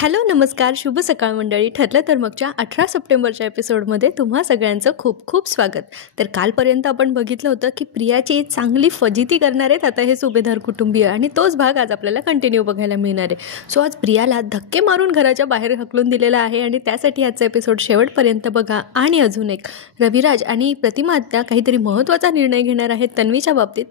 Hello नमस्कार शुभ सकाळ मंडळी. ठरलं तर मगच्या 18 सप्टेंबरच्या एपिसोडमध्ये तुम्हा सगळ्यांचं खूप खूप स्वागत. तर कालपर्यंत आपण बघितलं होतं की प्रियाची चांगली फजिती करणार आहेत आता हे सुभेदार कुटुंबीय, आणि तोच भाग आज आपल्याला कंटिन्यू बघायला मिळणार आहे. सो आज प्रियाला धक्के मारून घराच्या बाहेर हकलून दिलेला आहे आणि त्यासाठी आजचा एपिसोड शेवटपर्यंत बघा. आणि अजून एक रविराज आणि प्रतिमा आत्या काहीतरी महत्त्वाचा निर्णय घेणार आहेत तन्वीच्या बाबतीत,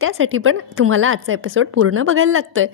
त्यासाठी पण तुम्हाला आजचा एपिसोड पूर्ण बघायला लागतोय.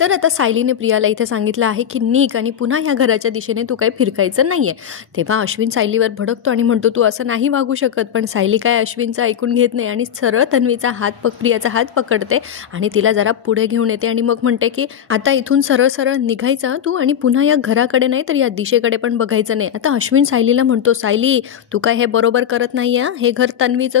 तर आता सायलीने प्रियाला इथे सांगितलं आहे की निक आणि पुन्हा ह्या घराच्या दिशेने तू काही फिरकायचं नाही आहे. तेव्हा अश्विन सायलीवर भडकतो आणि म्हणतो तू असं नाही वागू शकत. पण सायली काय अश्विनचं ऐकून घेत नाही आणि सरळ तन्वीचा प्रियाचा हात पकडते आणि तिला जरा पुढे घेऊन येते आणि मग म्हणते की आता इथून सरळ सरळ निघायचा तू आणि पुन्हा या घराकडे नाही तर या दिशेकडे पण बघायचं नाही. आता अश्विन सायलीला म्हणतो सायली तू काय हे बरोबर करत नाही आहे, हे घर तन्वीचं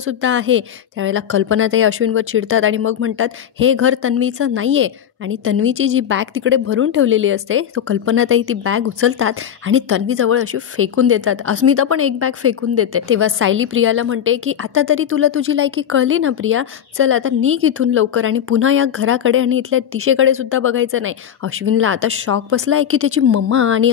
सुद्धा आहे. त्यावेळेला कल्पनाताई अश्विनवर चिडतात आणि मग म्हणतात हे घर तन्वीचं नाही आहे. आणि तन्वीची जी बॅग तिकडे भरून ठेवलेली असते तो कल्पनाताई ती बॅग उचलतात आणि तन्वीजवळ अशी फेकून देतात. अस्मिता पण एक बॅग फेकून देते. तेव्हा सायली प्रियाला म्हणते की आता तरी तुला तुझी लायकी कळली ना प्रिया, चल आता निघ इथून लवकर आणि पुन्हा या घराकडे आणि इथल्या दिशेकडे सुद्धा बघायचं नाही. अश्विनला आता शॉक बसला आहे की त्याची मम्मा आणि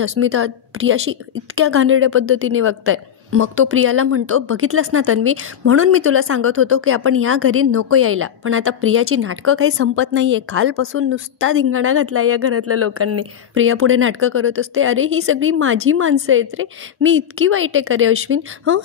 अस्मिता प्रियाशी इतक्या घाणेरड्या पद्धतीने वागताय. मग तो प्रियाला म्हणतो बघितलंस ना तन्वी, म्हणून मी तुला सांगत होतो की आपण या घरी नको यायला. पण आता प्रियाची नाटकं काही संपत नाही आहे. कालपासून नुसता धिंगाणा घातला या घरातल्या लोकांनी. प्रिया पुढे नाटकं करत असते, अरे ही सगळी माझी माणसं आहेत रे, मी इतकी वाईट आहे का रे अश्विन,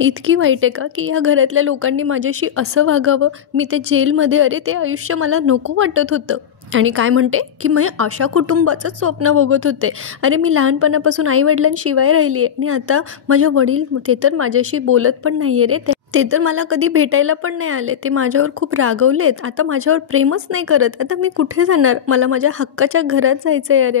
इतकी वाईट आहे का की या घरातल्या लोकांनी माझ्याशी असं वागावं. मी ते जेलमध्ये, अरे ते आयुष्य मला नको वाटत होतं. आणि काय म्हणते की मी अशा कुटुंबाचंच स्वप्न बघत होते. अरे मी लहानपणापासून आईवडिलांशिवाय राहिली आहे आणि आता माझे वडील ते तर माझ्याशी बोलत पण नाही आहे रे, ते तर मला कधी भेटायला पण नाही आले. ते माझ्यावर खूप रागवलेत, आता माझ्यावर प्रेमच नाही करत. आता मी कुठे जाणार, मला माझ्या हक्काच्या घरात जायचं आहे. अरे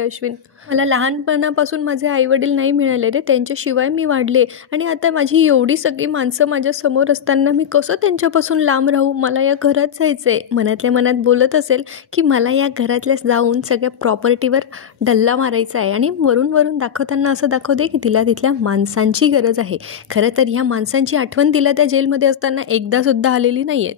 अश्विन, मला लहानपणापासून माझे आईवडील नाही मिळाले रे, त्यांच्याशिवाय मी वाढले आणि आता माझी एवढी सगळी माणसं माझ्यासमोर असताना मी कसं त्यांच्यापासून लांब राहू. मला या घरात जायचं आहे. मनातल्या मनात बोलत असेल की मला या घरातल्या जाऊन सगळ्या प्रॉपर्टीवर डल्ला मारायचा आहे आणि वरून दाखवताना असं दाखवते की तिला तिथल्या माणसांची गरज आहे. खरं तर ह्या माणसांची आठवण तिला त्या जेलमध्ये असताना एकदासुद्धा आलेली नाही आहे.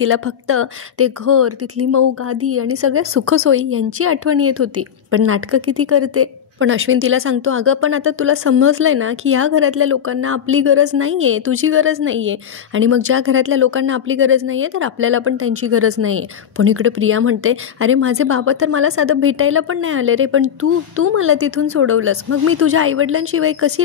तिला फक्त ते घर, तिथली मऊ गादी आणि सगळ्या सुखसोयी यांची आठवण येत होती. पण नाटकं किती करते. पण अश्विन तिला सांगतो अगं पण आता तुला समजलंय ना की या घरातल्या लोकांना आपली गरज नाही आहे, तुझी गरज नाही आहे. आणि मग ज्या घरातल्या लोकांना आपली गरज नाही आहे तर आपल्याला पण त्यांची गरज नाही आहे. पण इकडे प्रिया म्हणते अरे माझे बाबा तर मला साधं भेटायला पण नाही आले रे, पण तू मला तिथून सोडवलंस, मग मी तुझ्या आईवडिलांशिवाय कशी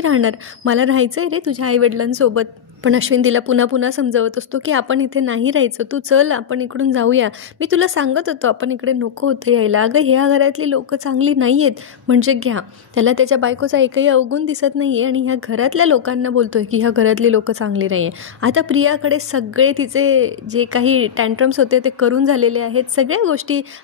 राहणार. मला राहायचं आहे रे तुझ्या आईवडिलांसोबत. पण अश्विन तिला पुन्हा समजावत असतो की आपण इथे नाही राहायचं, तू चल आपण इकडून जाऊया. मी तुला सांगत होतो आपण इकडे नको होतं यायला. अगं ह्या घरातली लोकं चांगली नाही आहेत म्हणजे घ्या. त्याला त्याच्या बायकोचा एकही अवगुण दिसत नाही आहे आणि ह्या घरातल्या लोकांना बोलतोय की ह्या घरातली लोकं चांगली नाही आहे. आता प्रियाकडे सगळे तिचे जे काही टँट्रम्स होते ते करून झालेले आहेत, सगळ्या गोष्टी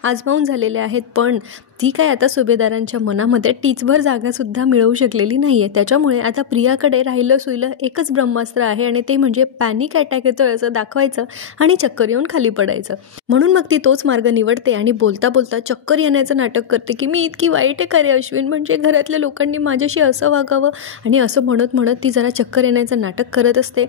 आजमावून झालेल्या आहेत. पण ती काय आता सुभेदारांच्या मनामध्ये टीचभर जागासुद्धा मिळवू शकलेली नाही आहे. त्याच्यामुळे आता प्रियाकडे राहिलं सुईलं एकच ब्रह्मास्त्र आहे आणि ते म्हणजे पॅनिक अटॅक येतोय असं दाखवायचं आणि चक्कर येऊन खाली पडायचं. म्हणून मग ती तोच मार्ग निवडते आणि बोलता बोलता चक्कर येण्याचं नाटक करते की मी इतकी वाईट आहे का रे अश्विन, म्हणजे घरातल्या लोकांनी माझ्याशी असं वागावं. आणि असं म्हणत ती जरा चक्कर येण्याचं नाटक करत असते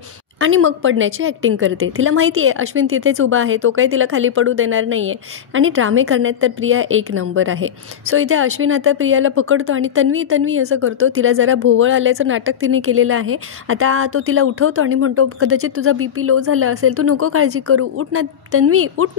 आणि मग पडण्याची ॲक्टिंग करते. तिला माहिती आहे अश्विन तिथेच उभा आहे, तो काही तिला खाली पडू देणार नाही आहे. आणि ड्रामे करण्यात तर प्रिया एक नंबर आहे. सो इथे अश्विन आता प्रियाला पकडतो आणि तन्वी असं करतो. तिला जरा भोवळ आल्याचं नाटक तिने केलेलं आहे. आता तो तिला उठवतो आणि म्हणतो कदाचित तुझा BP लो झाला असेल, तू नको काळजी करू, उठ ना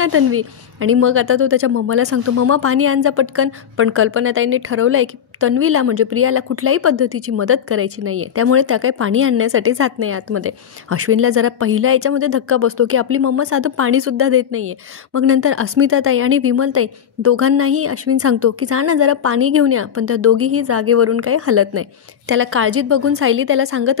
तन्वी. आणि मग आता तो त्याच्या मम्माला सांगतो मम्मा पाणी आण जा पटकन. पण कल्पनाताईंनी ठरवलं आहे की तन्वीला म्हणजे प्रियाला कुठल्याही पद्धतीची मदत करायची नाही आहे, त्यामुळे त्या काही पाणी आणण्यासाठी जात नाही आतमध्ये. अश्विनला जरा पहिल्या याच्यामध्ये धक्का बसतो की आपली मम्मा साधं पाणीसुद्धा देत नाही आहे. मग नंतर अस्मिताताई आणि विमलताई दोघांनाही अश्विन सांगतो की जा ना जरा पाणी घेऊन या, पण त्या दोघीही जागेवरून काही हलत नाही. त्याला काळजीत बघून सायली त्याला सांगत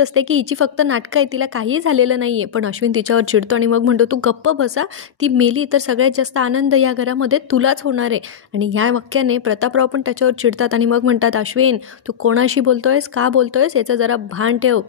असते की हिची फक्त नाटकं आहे, तिला काहीही झालेलं नाही आहे. पण अश्विन तिच्यावर चिडतो आणि मग म्हणतो तू गप्प बसा, ती मेली तर सगळ्यात जास्त आनंद या घरामध्ये तुलाच होणार आहे. आणि ह्या वाक्याने प्रतापराव पण त्याच्यावर चिडतात आणि मग म्हणतात अश्विन तू कोणाशी बोलतोयस, का बोलतोयस, याचं जरा भान ठेव.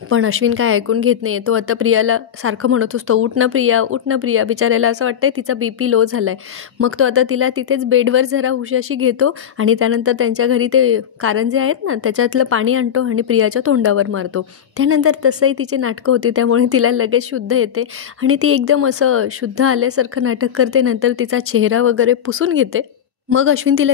पण अश्विन काय ऐकून घेत नाही. तो आता प्रियाला सारखं म्हणत असतो उठ ना प्रिया. बिचारायला असं वाटतंय तिचा BP लो झाला आहे. मग तो आता तिला तिथेच बेडवर जरा उशाशी घेतो आणि त्यानंतर त्यांच्या घरी ते कारंजे आहेत ना त्याच्यातलं पाणी आणतो आणि प्रियाच्या तोंडावर मारतो. त्यानंतर तसंही तिची नाटकं होती त्यामुळे तिला लगेच शुद्ध येते आणि ती एकदम असं शुद्ध आल्यासारखं नाटक करते. नंतर तिचा चेहरा वगैरे पुसून घेते मग अश्विन तिला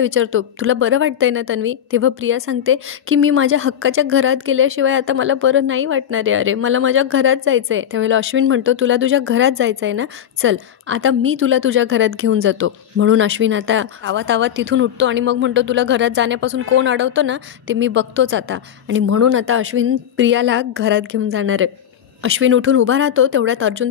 विचारतो, तुला बरं वाटतंय ना तन्वी? तेव्हा प्रिया सांगते की मी माझ्या हक्काच्या घरात गेल्याशिवाय आता मला बरं नाही वाटणार आहे. अरे मला माझ्या घरात जायचं आहे. त्यावेळेला अश्विन म्हणतो, तुला तुझ्या घरात जायचं आहे ना, चल आता मी तुला तुझ्या घरात घेऊन जातो. म्हणून अश्विन आता आवात तिथून उठतो आणि मग म्हणतो, तुला घरात जाण्यापासून कोण अडवतो ना ते मी बघतोच आता. आणि म्हणून आता अश्विन प्रियाला घरात घेऊन जाणार आहे. अश्विन उठून उभा राहतो. तेवढ्यात अर्जुन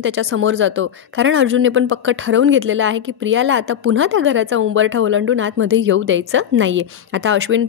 त्याच्या समोर जातो, कारण अर्जुनने पण पक्क ठरवून घेतलेलं आहे की प्रियाला आता पुन्हा त्या घराचा उंबरठा ओलांडून आतमध्ये येऊ द्यायचं नाही आहे. आता अश्विन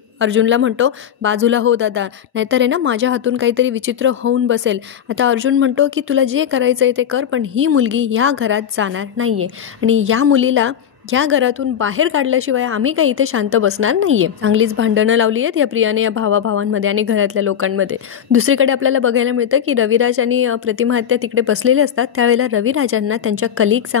अर्जुनला म्हणतो, बाजूला हो दादा, नाहीतर आहे ना माझ्या हातून काहीतरी विचित्र होऊन बसेल. आता अर्जुन म्हणतो की तुला जे करायचं आहे ते कर, पण ही मुलगी या घरात जाणार नाही आहे आणि या मुलीला या घरातून बाहेर काढल्याशिवाय आम्ही काही इथे शांत बसणार नाहीये. चांगलीच भांडणं लावली आहेत या प्रियाने या भावाभावांमध्ये आणि घरातल्या लोकांमध्ये. दुसरीकडे आपल्याला बघायला मिळतं की रविराज आणि प्रतिमा आत्या तिकडे बसलेले असतात. त्यावेळेला रविराजांना त्यांच्या कलिगचा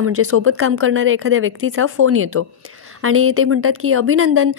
म्हणजे सोबत काम करणाऱ्या एखाद्या व्यक्तीचा फोन येतो आणि ते म्हणतात की अभिनंदन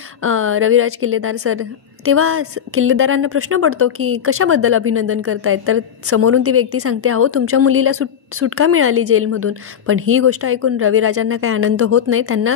रविराज किल्लेदार सर. तेव्हा किल्लेदारांना प्रश्न पडतो की कशाबद्दल अभिनंदन करतायत. तर समोरून ती व्यक्ती सांगते, अहो तुमच्या मुलीला सुटका मिळाली जेलमधून. पण ही गोष्ट ऐकून रविराजांना काही आनंद होत नाही, त्यांना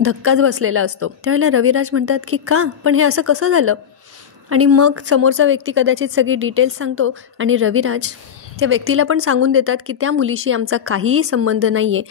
धक्काच बसलेला असतो. त्यावेळेला रविराज म्हणतात की का, पण हे असं कसं झालं. आणि मग समोरचा व्यक्ती कदाचित सगळी डिटेल्स सांगतो आणि रविराज त्या व्यक्तीला पण सांगून देतात की त्या मुलीशी आमचा काहीही संबंध नाही आहे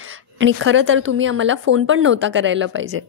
आणि खरं तर तुम्ही आम्हाला फोन पण नव्हता करायला पाहिजे.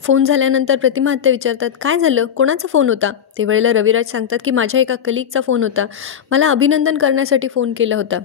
फोन झाल्यानंतर प्रतिमा आत्या विचारतात, काय झालं, कोणाचा फोन होता. ते वेळेला रविराज सांगतात की माझ्या एका कलिगचा फोन होता, मला अभिनंदन करण्यासाठी फोन केला होता.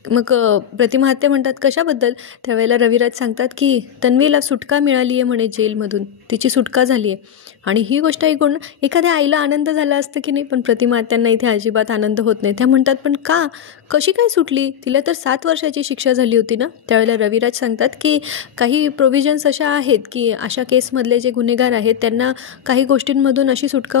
मग प्रतिमा आत्या म्हणतात, कशाबद्दल. त्यावेळेला रविराज सांगतात की तन्वीला सुटका मिळाली आहे म्हणे जेलमधून, तिची सुटका झाली आहे. आणि ही गोष्ट ऐकून एखाद्या आईला आनंद झाला असतं की नाही, पण प्रतिमा आत्यांना इथे अजिबात आनंद होत नाही. त्या म्हणतात, पण का, कशी काय सुटली, तिला तर 7 वर्षाची शिक्षा झाली होती ना. त्यावेळेला रविराज सांगतात की काही प्रोव्हिजन्स अशा आहेत की अशा केसमधले जे गुन्हेगार आहेत त्यांना काही गोष्टींमधून अशी सुटका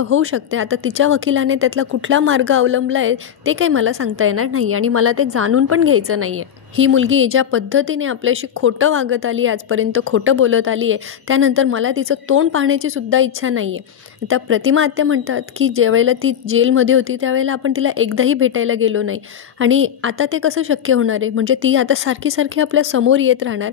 होऊ शकते. आता तिच्या वकिलाने त्यातला कुठला मार्ग अवलंबला आहे ते काही मला सांगता येणार नाही आणि मला ते जाणून पण घ्यायचं नाही आहे. ही मुलगी ज्या पद्धतीने आपल्याशी खोटं वागत आली, आजपर्यंत खोटं बोलत आली आहे, त्यानंतर मला तिचं तोंड पाहण्याची सुद्धा इच्छा नाही आहे. आता प्रतिमा आत्या म्हणतात की ज्यावेळेला ती जेलमध्ये होती त्यावेळेला आपण तिला एकदाही भेटायला गेलो नाही आणि आता ते कसं शक्य होणार आहे. म्हणजे ती आता सारखी आपल्या समोर येत राहणार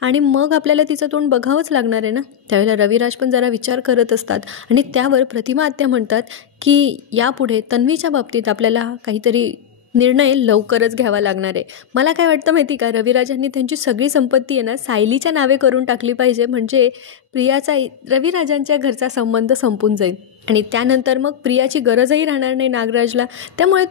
आणि मग आपल्याला तिचं तोंड बघावंच लागणार आहे ना. त्यावेळेला रविराज पण जरा विचार करत असतात आणि त्यावर प्रतिमा आत्या म्हणतात की यापुढे तन्वीच्या बाबतीत आपल्याला काहीतरी निर्णय लवकरच घ्यावा लागणार आहे. मला काय वाटतं माहिती का, रविराजांनी त्यांची सगळी संपत्ती आहे ना सायलीच्या नावे करून टाकली पाहिजे, म्हणजे प्रियाचा रविराजांच्या घरचा संबंध संपून जाईल आणि त्यानंतर मग प्रियाची गरजही राहणार नाही नागराजला. त्यामुळे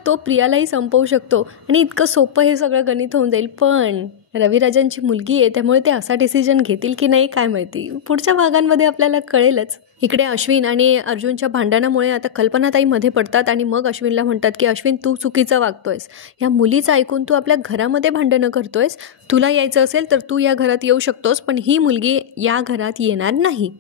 तो प्रियालाही संपवू शकतो आणि इतकं सोपं हे सगळं गणित होऊन जाईल. पण रविराजांची मुलगी आहे त्यामुळे ते असा डिसिजन घेतील की नाही काय माहिती, पुढच्या भागांमध्ये आपल्याला कळेलच. इकडे अश्विन आणि अर्जुनच्या भांडणामुळे आता कल्पनाताई मध्ये पडतात आणि मग अश्विनला म्हणतात की अश्विन तू चुकीचं वागतोयस, या मुलीचं ऐकून तू आपल्या घरामध्ये भांडणं करतोयस. तुला यायचं असेल तर तू या घरात येऊ शकतोस, पण ही मुलगी या घरात येणार नाही.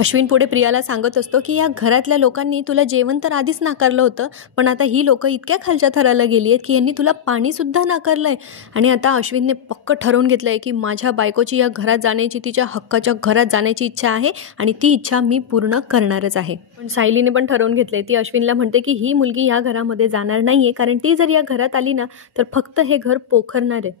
अश्विन पुढे प्रियाला सांगत असतो की या घरातल्या लोकांनी तुला जेवण तर आधीच नाकारलं होतं, पण आता ही लोकं इतक्या खालच्या थराला गेली आहेत की यांनी तुला पाणीसुद्धा नाकारलं आहे. आणि आता अश्विनने पक्क ठरवून घेतलं आहे की माझ्या बायकोची या घरात जाण्याची, तिच्या हक्काच्या घरात जाण्याची इच्छा आहे आणि ती इच्छा मी पूर्ण करणारच आहे. पण सायलीने पण ठरवून घेतलं आहे, ती अश्विनला म्हणते की ही मुलगी या घरामध्ये जाणार नाही आहे, कारण ती जर या घरात आली ना तर फक्त हे घर पोखरणार आहे.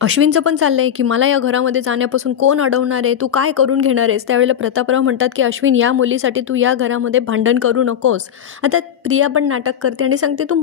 अश्विनचं पण चाललंय की मला या घरामध्ये जाण्यापासून कोण अडवणार आहे, तू काय करून घेणार आहेस. त्यावेळेला प्रतापराव म्हणतात की अश्विन या मुलीसाठी तू या घरामध्ये भांडण करू नकोस. आता प्रिया पण नाटक करते आणि सांगते तू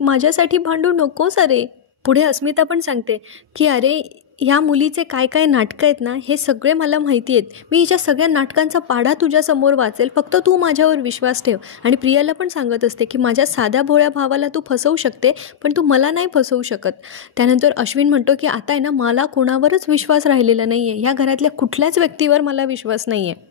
माझ्यासाठी भांडू नकोस. अरे पुढे अस्मिता पण सांगते की अरे ह्या मुलीचे काय काय नाटकं आहेत ना हे सगळे मला माहिती आहेत, मी हिच्या सगळ्या नाटकांचा पाढा तुझ्यासमोर वाचेल, फक्त तू माझ्यावर विश्वास ठेव. आणि प्रियाला पण सांगत असते की माझ्या साध्या भोळ्या भावाला तू फसवू शकते पण तू मला नाही फसवू शकत. त्यानंतर अश्विन म्हणतो की आता आहे ना मला कोणावरच विश्वास राहिलेला नाही आहे, या घरातल्या कुठल्याच व्यक्तीवर मला विश्वास नाही आहे.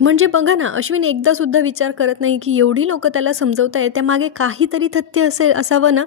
म्हणजे बघा ना, अश्विन एकदासुद्धा विचार करत नाही की एवढी लोकं त्याला समजवत आहेत, त्यामागे काहीतरी तथ्य असावं ना.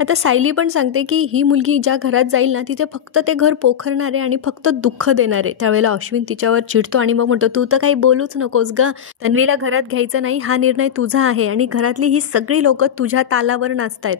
आता सायली पण सांगते की ही मुलगी ज्या घरात जाईल ना तिथे फक्त ते घर पोखरणार आहे आणि फक्त दुःख देणार आहे. त्यावेळेला अश्विन तिच्यावर चिडतो आणि मग म्हणतो तू तर काही बोलूच नकोस ग, तन्वीला घरात घ्यायचं नाही हा निर्णय तुझा आहे आणि घरातली ही सगळी लोकं तुझ्या तालावर नाचतायत,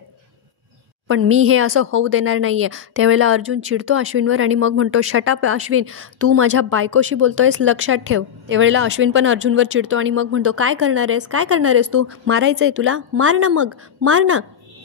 पण मी हे असं होऊ देणार नाही आहे. त्यावेळेला अर्जुन चिडतो अश्विनवर आणि मग म्हणतो शटाप अश्विन, तू माझ्या बायकोशी बोलतोयस लक्षात ठेव. त्यावेळेला अश्विन पण अर्जुनवर चिडतो आणि मग म्हणतो काय करणार आहेस तू, मारायचं आहे तुला, मार ना, मग मार ना.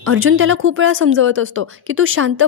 अर्जुन त्याला खूप वेळा समजवत असतो की तू शांत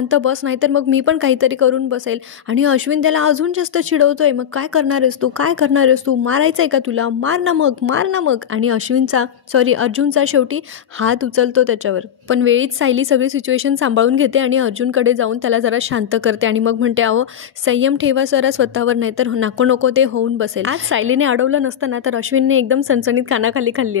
बस नाहीतर मग मी पण काहीतरी करून बसेल. आणि अश्विन त्याला अजून जास्त चिडवतोय, मग काय करणार आहेस तू मारायचं आहे का तुला, मार ना मग. आणि अर्जुनचा शेवटी हात उचलतो त्याच्यावर. पण वेळीच सायली सगळी सिच्युएशन सांभाळून घेते आणि अर्जुनकडे जाऊन त्याला जरा शांत करते आणि मग म्हणते, अहो संयम ठेवा जरा स्वतःवर, नाहीतर नको ते होऊन बसेल. आज सायलीने अडवलं नसतं ना तर अश्विनने एकदम सणसणीत कानाखाली खाल्ली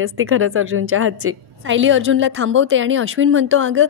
असती खरंच अर्जुनच्या हातची. सायली अर्जुनला थांबवते आणि अश्विन म्हणतो, अगं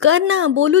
कर ना, बोलू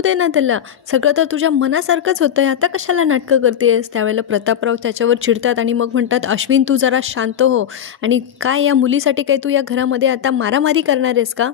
दे ना त्याला, सगळं तर तुझ्या मनासारखंच होतंय, आता कशाला नाटकं करतेस. त्यावेळेला प्रतापराव त्याच्यावर चिडतात आणि मग म्हणतात, अश्विन तू जरा शांत हो. आणि काय या मुलीसाठी काय तू या घरामध्ये आता मारामारी करणार आहेस का?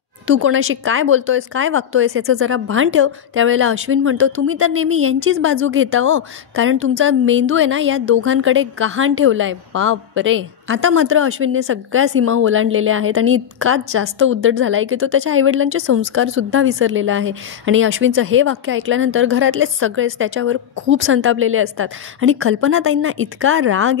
तू कोणाशी काय बोलतोयस, काय वागतोयस याचं जरा भान ठेव. त्यावेळेला अश्विन म्हणतो, तुम्ही तर नेहमी यांचीच बाजू घेता हो, कारण तुमचा मेंदू आहे ना या दोघांकडे गहाण ठेवला आहे. बाप रे. आता मात्र अश्विनने सगळ्या सीमा ओलांडलेल्या आहेत आणि इतका जास्त उद्धट झाला आहे की तो त्याच्या आईवडिलांचे संस्कारसुद्धा विसरलेला आहे. आणि अश्विनचं हे वाक्य ऐकल्यानंतर घरातले सगळेच त्याच्यावर खूप संतापलेले असतात आणि कल्पनाताईंना इतका राग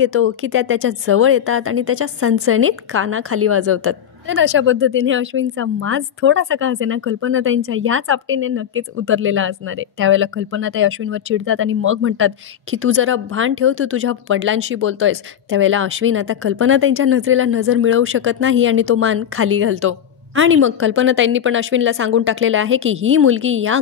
येतो की त्या त्याच्या जवळ येतात आणि त्याच्या सणसणीत कानाखाली वाजवतात. तर अशा पद्धतीने अश्विनचा माज थोडासा का असेना कल्पनाताईंच्या याच आपटीने नक्कीच उतरलेला असणार आहे. त्यावेळेला कल्पनाताई अश्विनवर चिडतात आणि मग म्हणतात की तू जरा भान ठेव, तू तुझ्या वडिलांशी बोलतोयस. त्यावेळेला अश्विन आता कल्पनाताईंच्या नजरेला नजर मिळवू शकत नाही आणि तो मान खाली घालतो. आणि मग कल्पनाताईंनी पण अश्विनला सांगून टाकलेलं आहे की ही मुलगी या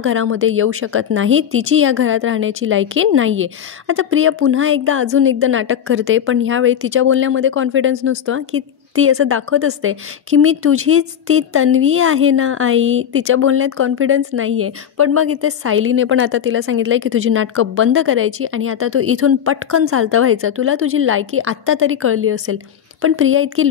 घरामध्ये येऊ शकत नाही, तिची या घरात राहण्याची लायकी नाही आहे. आता प्रिया पुन्हा अजून एकदा नाटक करते, पण ह्यावेळी तिच्या बोलण्यामध्ये कॉन्फिडन्स नसतो की ती असं दाखवत असते की मी तुझीच ती तन्वी आहे ना आई, तिच्या बोलण्यात कॉन्फिडन्स नाही आहे. पण मग इथे सायलीने पण आता तिला सांगितलं आहे की तुझी नाटकं बंद करायची आणि आता तू इथून पटकन चालतं व्हायचं, तुला तुझी लायकी आत्ता तरी कळली असेल. पण प्रिया इतकी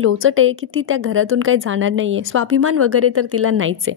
लोचट आहे की ती त्या घरातून काही जाणार नाही आहे, स्वाभिमान वगैरे तर तिला नाहीच आहे.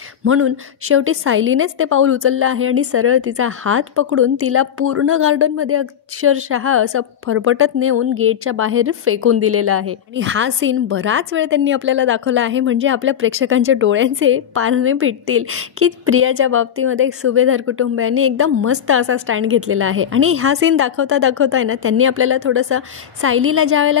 म्हणून शेवटी सायलीनेच ते पाऊल उचललं आहे आणि सरळ तिचा हात पकडून तिला पूर्ण गार्डनमध्ये अक्षरशः असं फरफटत नेऊन गेटच्या बाहेर फेकून दिलेला आहे. आणि हा सीन बराच वेळ त्यांनी आपल्याला दाखवला आहे, म्हणजे आपल्या प्रेक्षकांच्या डोळ्यांचे पारणे पिटतील की प्रियाच्या बाबतीमध्ये सुभेदार कुटुंबियांनी एकदम मस्त असा स्टँड घेतलेला आहे. आणि हा सीन दाखवता आहे ना त्यांनी आपल्याला थोडंसं सायलीला ज्या वेळेला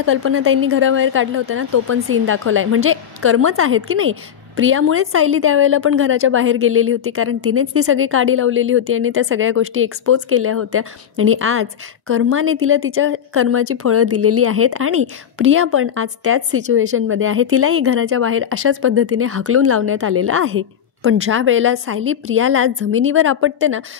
कल्पनाताईंनी घराबाहेर काढलं होतं ना तो पण सीन दाखवला आहे. म्हणजे कर्मच आहेत की नाही. प्रियामुळेच सायली त्यावेळेला पण घराच्या बाहेर गेलेली होती, कारण तिनेच ती सगळी काडी लावलेली होती आणि त्या सगळ्या गोष्टी एक्सपोज केल्या होत्या. आणि आज कर्माने तिला तिच्या कर्माची फळं दिलेली आहेत आणि प्रिया पण आज त्याच सिच्युएशनमध्ये आहे. तिलाही घराच्या बाहेर अशाच पद्धतीने हाकलून लावण्यात आलेलं आहे. पण ज्या वेळेला सायली प्रियाला जमिनीवर आपटते ना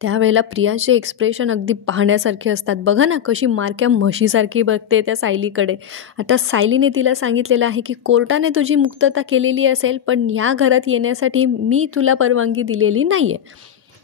त्यावेळेला प्रियाचे एक्सप्रेशन अगदी पाहण्यासारखे असतात. बघा ना कशी मारक्या म्हशीसारखी बघते त्या सायलीकडे. आता सायलीने तिला सांगितलेलं आहे की कोर्टाने तुझी मुक्तता केलेली असेल, पण या घरात येण्यासाठी मी तुला परवानगी दिलेली नाही आहे.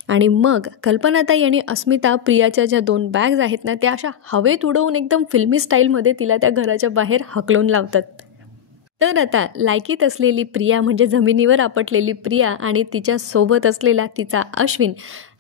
आणि मग कल्पनाताई आणि अस्मिता प्रियाच्या ज्या 2 बॅग्स आहेत ना त्या अशा हवेत उडवून एकदम फिल्मी स्टाईलमध्ये तिला त्या घराच्या बाहेर हाकलून लावतात. तर आता लायकीत असलेली प्रिया म्हणजे जमिनीवर आपटलेली प्रिया आणि तिच्यासोबत असलेला तिचा अश्विन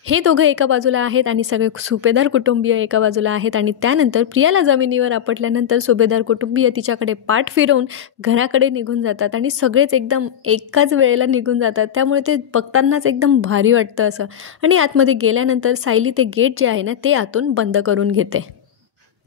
हे दोघं एका बाजूला आहेत आणि सगळे सुभेदार कुटुंबीय एका बाजूला आहेत. आणि त्यानंतर प्रियाला जमिनीवर आपटल्यानंतर सुभेदार कुटुंबीय तिच्याकडे पाठ फिरवून घराकडे निघून जातात आणि सगळेच एकदम एकाच वेळेला निघून जातात. त्यामुळे ते बघतानाच एकदम भारी वाटतं असं. आणि आतमध्ये गेल्यानंतर सायली ते गेट जे आहे ना ते आतून बंद करून घेते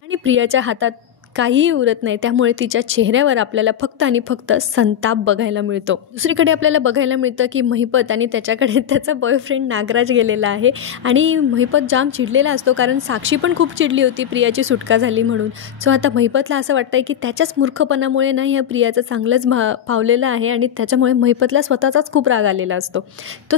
आणि प्रियाच्या हातात काहीही उरत नाही. त्यामुळे तिच्या चेहऱ्यावर आपल्याला फक्त आणि फक्त संताप बघायला मिळतो. दुसरीकडे आपल्याला बघायला मिळतं की महिपत आणि त्याच्याकडे त्याचा बॉयफ्रेंड नागराज गेलेला आहे आणि महिपत जाम चिडलेला असतो, कारण साक्षी पण खूप चिडली होती प्रियाची सुटका झाली म्हणून. सो आता महिपतला असं वाटतंय की त्याच्याच मूर्खपणामुळे ना ह्या प्रियाचं चांगलंच पावलेलं आहे आणि त्याच्यामुळे महिपतला स्वतःचाच खूप राग आलेला असतो. तो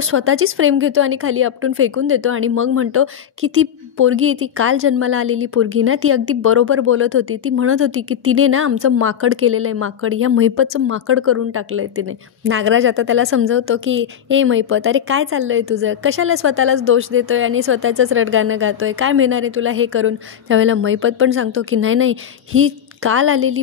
स्वतःचीच फ्रेम घेतो आणि खाली आपटून फेकून देतो आणि मग म्हणतो की ती पोरगी, ती काल जन्माला आलेली पोरगी ना ती अगदी बरोबर बोलत होती. ती म्हणत होती की तिने ना आमचं माकड केलेलं आहे, माकड, या महिपतचं माकड करून टाकलं आहे तिने. नागराज आता त्याला समजवतो की ए महिपत, अरे काय चाललं आहे तुझं, कशाला स्वतःलाच दोष देतोय आणि स्वतःचंच रडगाणं गातोय, काय मिळणार आहे तुला हे करून. त्यावेळेला महिपत पण सांगतो की नाही ही काल आलेली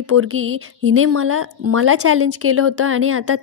पोरगी हिने मला चॅलेंज केलं होतं आणि आता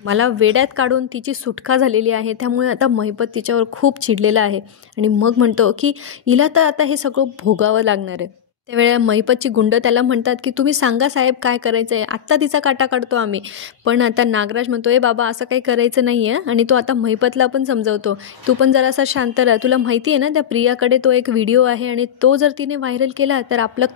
मला वेड्यात काढून तिची सुटका झालेली आहे. त्यामुळे आता महिपत तिच्यावर खूप चिडलेला आहे आणि मग म्हणतो की हिला तर आता हे सगळं भोगावं लागणार आहे. त्यावेळेला महिपतची गुंड त्याला म्हणतात की तुम्ही सांगा साहेब काय करायचं आहे, आत्ता तिचा काटा काढतो आम्ही. पण आता नागराज म्हणतो ए बाबा असं काही करायचं नाही आहे. आणि तो आता महिपतला पण समजवतो, तू पण जरासा शांत राहा, तुला माहिती आहे ना त्या प्रियाकडे तो एक व्हिडिओ आहे आणि तो जर तिने व्हायरल केला तर आपलं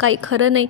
काही खरं नाही.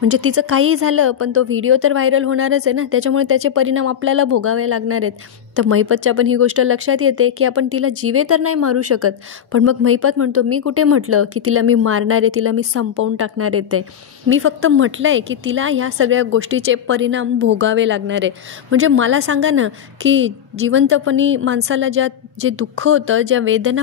म्हणजे तिचं काही झालं पण तो व्हिडिओ तर व्हायरल होणारच आहे ना, त्याच्यामुळे त्याचे परिणाम आपल्याला भोगावे लागणार आहेत. तर महिपतच्या पण ही गोष्ट लक्षात येते की आपण तिला जीवे तर नाही मारू शकत, पण मग महिपत म्हणतो मी कुठे म्हटलं की तिला मी मारणार आहे, तिला मी संपवून टाकणार आहे. ते मी फक्त म्हटलं आहे की तिला ह्या सगळ्या गोष्टीचे परिणाम भोगावे लागणार आहे. म्हणजे मला सांगा ना की जिवंतपणी माणसाला जे दुःख होतं, ज्या वेदना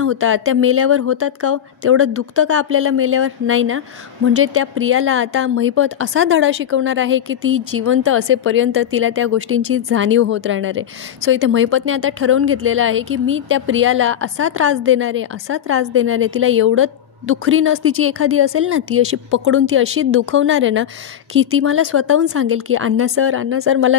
होतात त्या मेल्यावर होतात का? तेवढं दुखतं का आपल्याला मेल्यावर? नाही ना. म्हणजे त्या प्रियाला आता महिपत असा धडा शिकवणार आहे की ती जिवंत असेपर्यंत तिला त्या गोष्टींची जाणीव होत राहणार आहे. सो इथे महिपतने आता ठरवून घेतलेलं आहे की मी त्या प्रियाला असा त्रास देणार आहे, तिला एवढं दुखरी नस तिची एखादी असेल ना, ती अशी पकडून ती अशी दुखवणार आहे ना की ती मला स्वतःहून सांगेल की अण्णा सर मला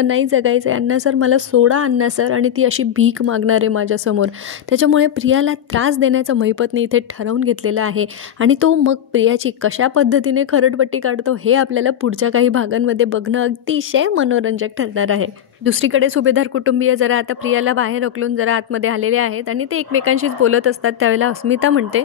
नाही जगायचं आहे, अण्णा सर मला सोडा अण्णा सर, आणि ती अशी भीक मागणार आहे माझ्यासमोर. त्याच्यामुळे प्रियाला त्रास देण्याचं महिपतने इथे ठरवून घेतलेलं आहे. आणि तो मग प्रियाची कशा पद्धतीने खरडपट्टी काढतो हे आपल्याला पुढच्या काही भागांमध्ये बघणं अतिशय मनोरंजक ठरणार आहे. दुसरीकडे सुभेदार कुटुंबीय जरा आता प्रियाला बाहेर हकलून जरा आतमध्ये आलेले आहेत आणि ते एकमेकांशीच बोलत असतात. त्यावेळेला अस्मिता म्हणते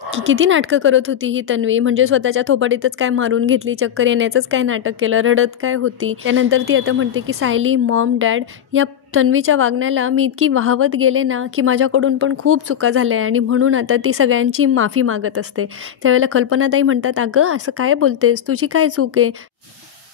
की किती नाटकं करत होती ही तन्वी, म्हणजे स्वतःच्या थोपाडीतच काय मारून घेतली, चक्कर येण्याचंच काय नाटक केलं, रडत काय होती. त्यानंतर ती आता म्हणते की सायली, मॉम, डॅड, या तन्वीच्या वागण्याला मी इतकी वाहवत गेले ना की माझ्याकडून पण खूप चुका झाल्या आणि म्हणून आता ती सगळ्यांची माफी मागत असते. त्यावेळेला कल्पनाताई म्हणतात अगं असं काय बोलतेस, तुझी काय चूक आहे,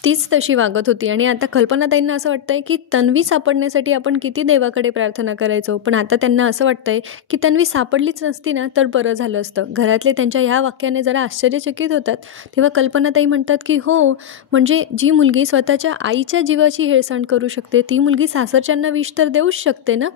तीच तशी वागत होती. आणि आता कल्पनाताईंना असं वाटतंय की तन्वी सापडण्यासाठी आपण किती देवाकडे प्रार्थना करायचो, पण आता त्यांना असं वाटतंय की तन्वी सापडलीच नसती ना तर बरं झालं असतं. घरातले त्यांच्या ह्या वाक्याने जरा आश्चर्यचकित होतात. तेव्हा कल्पनाताई म्हणतात की हो, म्हणजे जी मुलगी स्वतःच्या आईच्या जीवाची हेळसांड करू शकते ती मुलगी सासरच्यांना विष तर देऊच शकते ना.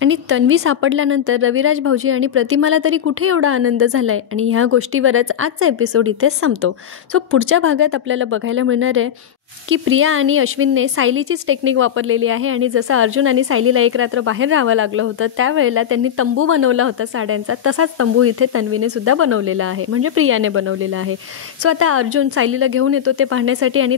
आणि तन्वी सापडल्यानंतर रविराज भाऊजी आणि प्रतिमाला तरी कुठे एवढा आनंद झाला आहे. आणि ह्या गोष्टीवरच आजचा एपिसोड इथेच संपतो. सो पुढच्या भागात आपल्याला बघायला मिळणार आहे की प्रिया आणि अश्विनने सायलीचीच टेक्निक वापरलेली आहे. आणि जसं अर्जुन आणि सायलीला एक रात्र बाहेर राहावं लागलं होतं त्यावेळेला त्यांनी तंबू बनवला होता साड्यांचा, तसाच तंबू इथे तन्वीने सुद्धा बनवलेला आहे, म्हणजे प्रियाने बनवलेला आहे. सो आता अर्जुन सायलीला घेऊन येतो ते पाहण्यासाठी आणि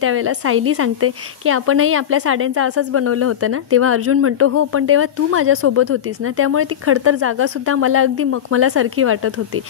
त्यावेळेला सायली सांगते की आपणही आपल्या साड्यांचा असंच बनवलं होतं ना. तेव्हा अर्जुन म्हणतो हो, पण तेव्हा तू माझ्यासोबत होतीस ना, त्यामुळे ती खडतर जागासुद्धा मला अगदी मखमलासारखी वाटत होती.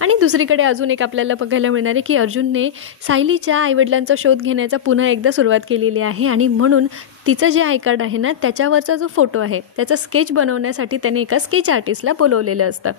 आणि दुसरीकडे अजून एक आपल्याला बघायला मिळणार आहे की अर्जुनने सायलीच्या आईवडिलांचा शोध घेण्याचा पुन्हा एकदा सुरुवात केलेली आहे. आणि म्हणून तिचं जे आय कार्ड आहे ना त्याच्यावरचा जो फोटो आहे त्याचा स्केच बनवण्यासाठी त्याने एका स्केच आर्टिस्टला बोलवलेलं असतं.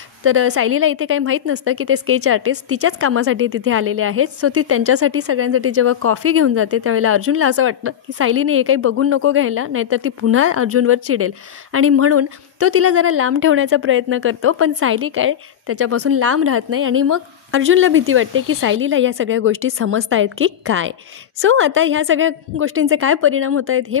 तर सायलीला इथे काही माहीत नसतं की ते स्केच आर्टिस्ट तिच्याच कामासाठी तिथे आलेले आहेत. सो ती त्यांच्यासाठी सगळ्यांसाठी जेव्हा कॉफी घेऊन जाते त्यावेळेला अर्जुनला असं वाटतं की सायलीने हे काही बघून नको घ्यायला, नाहीतर ती पुन्हा अर्जुनवर चिडेल. आणि म्हणून तो तिला जरा लांब ठेवण्याचा प्रयत्न करतो, पण सायली काय त्याच्यापासून लांब राहत नाही. आणि मग अर्जुनला भीती वाटते की सायलीला या सगळ्या गोष्टी समजत आहेत की काय. सो आता ह्या सगळ्या गोष्टींचे काय परिणाम होत आहेत हे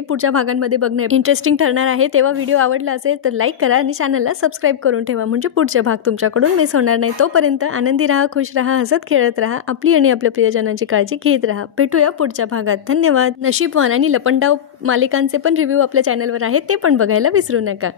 पुढच्या भागांमध्ये बघणे इंटरेस्टिंग ठरणार आहे. तेव्हा व्हिडिओ आवडला असेल तर लाईक करा आणि चॅनलला सबस्क्राईब करून ठेवा, म्हणजे पुढचे भाग तुमच्याकडून मिस होणार नाही. तोपर्यंत आनंदी राहा, खुश राहा, हसत खेळत राहा, आपली आणि आपल्या प्रियजनांची काळजी घेत राहा. भेटूया पुढच्या भागात. धन्यवाद. नशीबवान आणि लपंडाव मालिकांचे पण रिव्ह्यू आपल्या चॅनलवर आहेत, ते पण बघायला विसरू नका.